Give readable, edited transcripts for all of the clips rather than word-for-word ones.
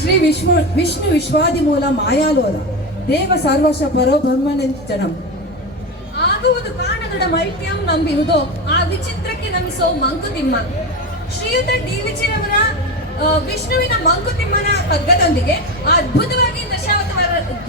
ಶ್ರೀ ವಿಷ್ಣು ವಿಶ್ವಾದಿಮೂಲ ಮಾಯಾಲೋಲ ದೇವ ಸರ್ವಶ ಪರೋ ಬ್ರಹ್ಮನಿಂಚನಂ ಆಗುವುದು ಕಾಣದೊಡ ಮೈತ್ಯಂ ನಂಬಿಹುದು ಆ ವಿಚಿತ್ರಕ್ಕೆ ನಮಿಸೋ ಮಂಕುತಿಮ್ಮ. ಶ್ರೀಯುತ ಡಿ ವಿಚಿರವರ ವಿಷ್ಣುವಿನ ಮಂಕುತಿಮ್ಮನ ಕಗ್ಗದೊಂದಿಗೆ ಅದ್ಭುತವಾಗಿ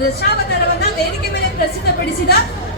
ದಶಾವತಾರವನ್ನ ವೇದಿಕೆ ಮೇಲೆ ಪ್ರಸಿದ್ಧಪಡಿಸಿದ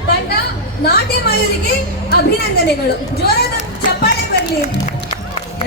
ತಂಡ ನಾಟ್ಯ ಮಯೂರಿಗೆ ಅಭಿನಂದನೆಗಳು. ಜೋರಾದ ಚಪ್ಪಾಳೆ ಬರಲಿ.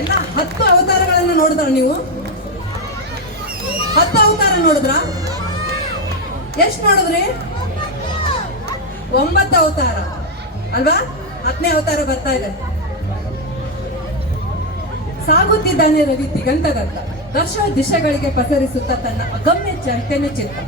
ಎಲ್ಲ 10 ಅವತಾರಗಳನ್ನು ನೋಡಿದ್ರ ನೀವು? 10 ಅವತಾರ ನೋಡಿದ್ರ? ಎಷ್ಟು ನೋಡಿದ್ರಿ? 9 ಅವತಾರ ಅಲ್ವಾ? 10ನೇ ಅವತಾರ ಬರ್ತಾ ಇದೆ. ಸಾಗುತ್ತಿದ್ದಾನೆ ರವಿ ದಿಗಂತದತ್ತ, ದಶ ದಿಶೆಗಳಿಗೆ ಪಸರಿಸುತ್ತ ತನ್ನ ಅಗಮ್ಯ ಚೈತನ್ಯ ಚಿತ್ತ.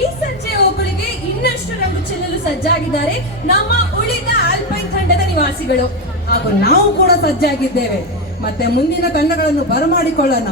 ಈ ಸಂಜೆ ಒಬ್ಬಳಿಗೆ ಇನ್ನಷ್ಟು ರಂಗು ಚೆಲ್ಲಲು ಸಜ್ಜಾಗಿದ್ದಾರೆ ನಮ್ಮ ಉಳಿದ ಆಲ್ಪೈನ್ ತಂಡದ ನಿವಾಸಿಗಳು. ಹಾಗೂ ನಾವು ಕೂಡ ಸಜ್ಜಾಗಿದ್ದೇವೆ. ಮತ್ತೆ ಮುಂದಿನ ತಂಡಗಳನ್ನು ಬರಮಾಡಿಕೊಳ್ಳೋಣ.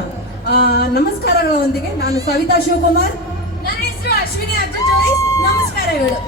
ನಮಸ್ಕಾರಗಳೊಂದಿಗೆ ನಾನು ಸವಿತಾ ಶಿವಕುಮಾರ್. ನನ್ನ ಹೆಸರು ಅಶ್ವಿನಿ ಅಜ್ಜ ಜೋಯಿಸ್. ನಮಸ್ಕಾರಗಳು.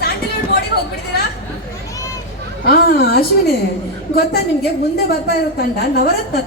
ಸ್ಯಾಂಡಲ್ವುಡ್ ಮೋಡಿಗೆ ಹೋಗ್ಬಿಡ್ತೀರಾ? ಅಶ್ವಿನಿ, ಗೊತ್ತಾ ನಿಮ್ಗೆ? ಮುಂದೆ ಬರ್ತಾ ಇರೋ ತಂಡ ನವರತ್ನ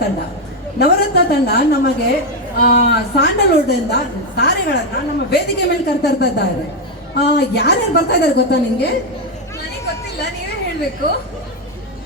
ತಂಡ ನಮಗೆ ಸ್ಯಾಂಡಲ್ವುಡ್ ಇಂದ ತಾರೆಗಳನ್ನ ನಮ್ಮ ವೇದಿಕೆ ಮೇಲೆ ಕರ್ತಾ ಇದ್ದಾರೆ. ಯಾರ್ಯಾರು ಬರ್ತಾ ಇದ್ದಾರೆ ಗೊತ್ತಾ ನಿಮ್ಗೆ? ನನಗೆ ಗೊತ್ತಿಲ್ಲ, ನೀವೇ ಹೇಳ್ಬೇಕು.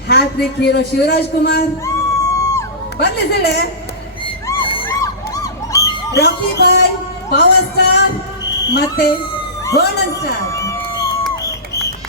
ಹ್ಯಾಟ್ರಿಕ್ ಹೀರೋ ಶಿವರಾಜ್ ಕುಮಾರ್ ಬರ್ಲಿ ಸಡೆ, ರಾಕಿ ಬಾಯ್, ಪವರ್ ಸ್ಟಾರ್ ಮತ್ತೆ ಗೋಲ್ಡನ್ ಸ್ಟಾರ್.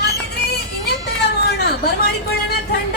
ಹಾಗಿದ್ರೆ ಇನ್ನೇನ್ ತಡ ಮಾಡೋಣ, ಬರಮಾಡಿಕೊಳ್ಳೋಣ ತಂಡ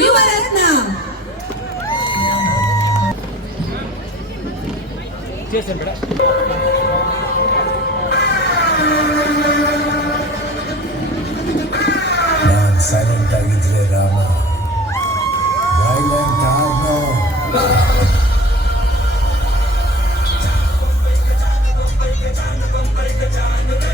ಯುವರತ್ನ. ನಾನು ಸೈಲೆಂಟ್ ಆಗಿದ್ರೆ ರಾಮ, ವೈಲೆಂಟ್ ಆದ್ನೋ